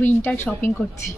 Winter shopping করছি।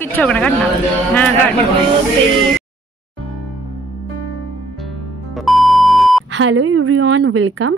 কিচ্ছু হবে না, কাট না। হ্যাঁ cut. Hello everyone, welcome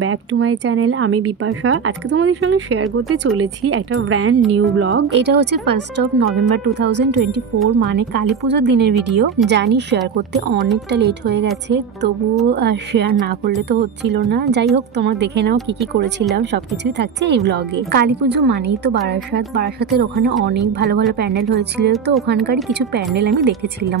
back to my channel. আমি বিপাশা। আজকে তোমাদের সঙ্গে শেয়ার করতে চলেছি একটা ব্র্যান্ড নিউ ব্লগ। এটা হচ্ছে 1st of November 2024, মানে কালী পুজোর দিনের ভিডিও। জানি শেয়ার করতে অনেকটা লেট হয়ে গেছে, তবুও শেয়ার না করলে তো হচ্ছিল না। যাই হোক, তোমরা দেখে নাও কি কি করেছিলাম, সবকিছুই থাকছে এই ব্লগে। কালী পুজো মানেই তো বারাসাতের ওখানে অনেক ভালো ভালো প্যান্ডেল হয়েছিল, তো ওখানকারই কিছু প্যান্ডেল আমি দেখেছিলাম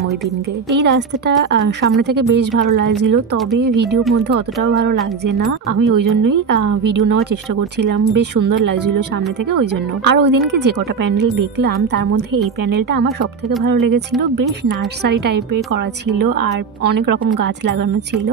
ওই দিনকে। এই রাস্তাটা সামনে থেকে বেশ ভালো লাগছিল, তবে ভিডিওর মধ্যে অতটাও ভালো লাগছে না। আমি ওই জন্যই ভিডিও নেওয়ার চেষ্টা করছিলাম। বেশ সুন্দর লাগছিল সামনে থেকে, ওই জন্য। আর ওই দিনকে যে কটা প্যান্ডেল দেখলাম তার মধ্যে এই প্যান্ডেলটা আমার সব থেকে ভালো লেগেছিল। বেশ নার্সারি টাইপের করা ছিল আর অনেক রকম গাছ লাগানো ছিল।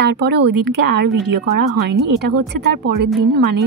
তারপরে ওই দিনকে আর ভিডিও করা হয়নি। এটা হচ্ছে তার পরের দিন, মানে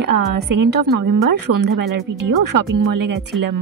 2nd of November সন্ধ্যাবেলার ভিডিও। শপিং মলে গেছিলাম।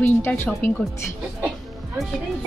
উইন্টার শপিং করছি।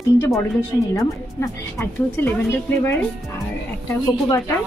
3টে বডি লোশন নিলাম। না, একটা হচ্ছে লেভেন্ডার ফ্লেভারের, আর একটা কোকো বাটার,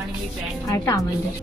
আর একটা আমন্ডের।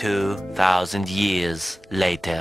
2000 years later.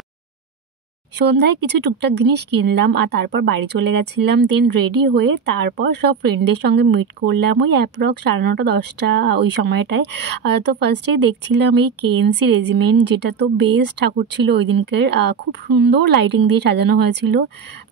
সন্ধ্যায় কিছু টুকটাক জিনিস কিনলাম আর তারপর বাড়ি চলে গেছিলাম। দেন রেডি হয়ে তারপর সব ফ্রেন্ডদের সঙ্গে মিট করলাম ওই অ্যাপ্রক্স 9:30-10টা ওই সময়টায়। তো ফার্স্টেই দেখছিলাম এই কেএনসি রেজিমেন্ট, যেটা তো বেশ ঠাকুর ছিল ওই দিনকের। খুব সুন্দর লাইটিং দিয়ে সাজানো হয়েছিল,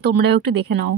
তোমরাও একটু দেখে নাও।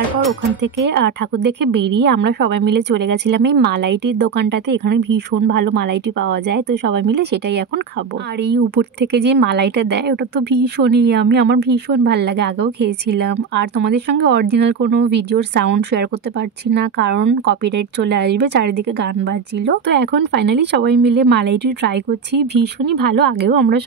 তারপর ওখান থেকে ঠাকুর দেখে বেরিয়ে আমরা সবাই মিলে চলে গেছিলাম এই মালাইটির দোকানটাতে। এখানে ভীষণ ভালো মালাইটি পাওয়া যায়, তো সবাই মিলে সেটাই এখন খাবো। আর এই উপর থেকে যে মালাইটা দেয় ওটা তো ভীষণই আমার ভীষণ ভালো লাগে, আগেও খেয়েছিলাম। আর তোমাদের সঙ্গে অরিজিনাল কোনো ভিডিওর সাউন্ড শেয়ার করতে পারছি না, কারণ কপিরাইট চলে আসবে, চারিদিকে গান বাজছিল। তো এখন ফাইনালি সবাই মিলে মালাইটি ট্রাই করছি, ভীষণই ভালো। আগেও আমরা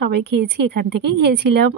সবাই খেয়েছি, এখান থেকেই খেয়েছিলাম।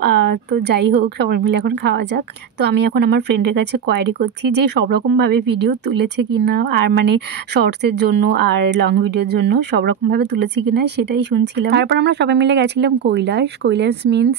তো যাই হোক, সবাই মিলে এখন খাওয়া যাক। তো আমি এখন আমার ফ্রেন্ডের কাছে কোয়ারি করছি যে সব রকমভাবে ভিডিও তুলেছে কিনা, আর মানে শর্টসের জন্য আর লং ভিডিওর জন্য সব রকমভাবে তুলেছে কিনা সেটাই শুনছিলাম। তারপর আমরা সবাই মিলে গেছিলাম কৈলাস মিনস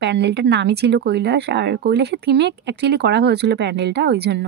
প্যান্ডেলটার নামই ছিল কৈলাস, আর কৈলাসের থিমে অ্যাকচুয়ালি করা হয়েছিল প্যান্ডেলটা, ওই জন্য।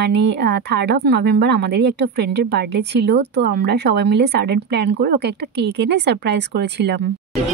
মানে 3rd of November আমাদেরই একটা ফ্রেন্ডের বার্থডে ছিল, তো আমরা সবাই মিলে সাডেন প্ল্যান করে ওকে একটা কেক এনে সারপ্রাইজ করেছিলাম।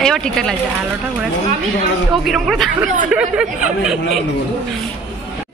এবার ঠিকঠাক লাগছে, আলোটা করে ও কিরম করে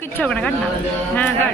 কিচ্ছু হবে না, কাট না। হ্যাঁ কাট।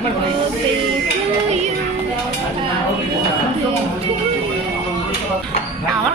আমার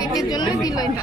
কেকের জন্য দিল এটা।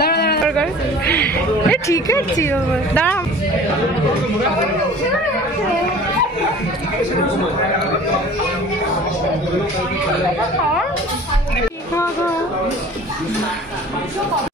দাঁড়া ঠিক আছে, দাঁড়া।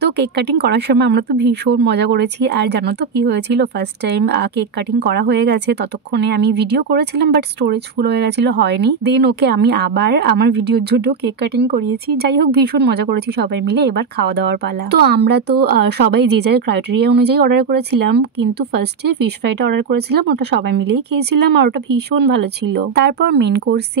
তো কেক কাটিং করার সময় আমরা তো ভীষণ মজা করেছি। আর জানো তো কি হয়েছিল, ফার্স্ট টাইম কেক কাটিং করা হয়ে গেছে, ততক্ষণে আমি ভিডিও করেছিলাম বাট স্টোরেজ ফুল হয়ে গেছিলো, হয়নি। দেন ওকে আমি আবার আমার ভিডিওর জন্য কেক কাটিং করিয়েছি। যাই হোক, ভীষণ মজা করেছি সবাই মিলে। এবার খাওয়া দাওয়ার পালা। তো আমরা তো সবাই যে যার ক্রাইটেরিয়া অনুযায়ী অর্ডার করেছিলাম, কিন্তু ফার্স্টে ফিশ ফ্রাইটা অর্ডার করেছিলাম, ওটা সবাই মিলেই খেয়েছিলাম আর ওটা ভীষণ ভালো ছিল। তারপর মেন কোর্সে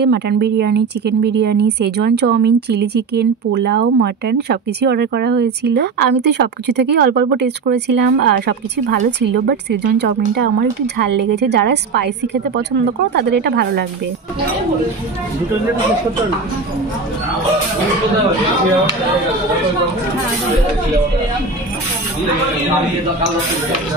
mutton biryani, chicken biryani, Schezwan chow mein, chilli chicken, pulao, mutton সবকিছুই অর্ডার করা হয়েছিল। আমি তো সবকিছু থেকেই অল্প অল্প টেস্ট করেছিলাম, সবকিছু ভালো ছিল, বাট সেজওয়ান চাউমিনটা আমার একটু ঝাল লেগেছে। যারা স্পাইসি খেতে পছন্দ করো তাদের এটা ভালো লাগবে।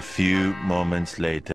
A few moments later.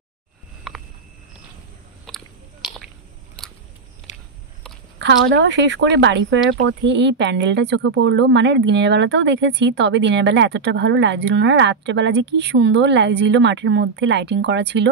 খাওয়া দাওয়া শেষ করে বাড়ি ফেরার পথে এই প্যান্ডেলটা চোখে পড়লো। মানে দিনের বেলাতেও দেখেছি, তবে দিনের বেলা এতটা ভালো লাগছিল না, রাত্রেবেলা যে কি সুন্দর লাগছিল, মাঠের মধ্যে লাইটিং করা ছিল।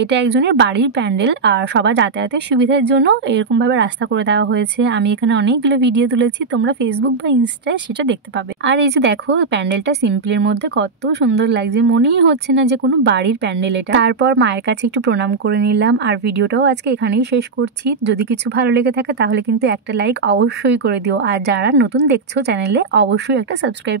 এটা একজনের বাড়ির প্যান্ডেল, আর সবার যাতায়াতের সুবিধার জন্য এরকমভাবে রাস্তা করে দেওয়া হয়েছে। আমি এখানে অনেকগুলো ভিডিও তুলেছি, তোমরা ফেসবুক বা ইনস্টায় সেটা দেখতে পাবে। আর এই যে দেখো প্যান্ডেলটা সিম্পলের মধ্যে কত সুন্দর লাগছে, মনেই হচ্ছে না যে কোনো বাড়ির প্যান্ডেল এটা। তারপর মায়ের কাছে একটু প্রণাম করে নিলাম, আর ভিডিওটাও আজকে এখানেই শেষ করছি। যদি কিছু ভালো লেগে থাকে তাহলে কিন্তু একটা লাইক অবশ্যই করে দিও, আর যারা নতুন দেখছো চ্যানেলে অবশ্যই একটা সাবস্ক্রাইব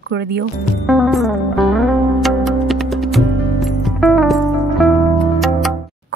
করে দিও।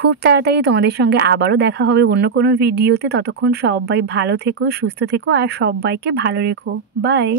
খুব তাড়াতাড়ি তোমাদের সঙ্গে আবারও দেখা হবে অন্য কোনো ভিডিওতে। ততক্ষণ সবাই ভালো থেকো, সুস্থ থেকো, আর সবাইকে ভালো রেখো। বাই।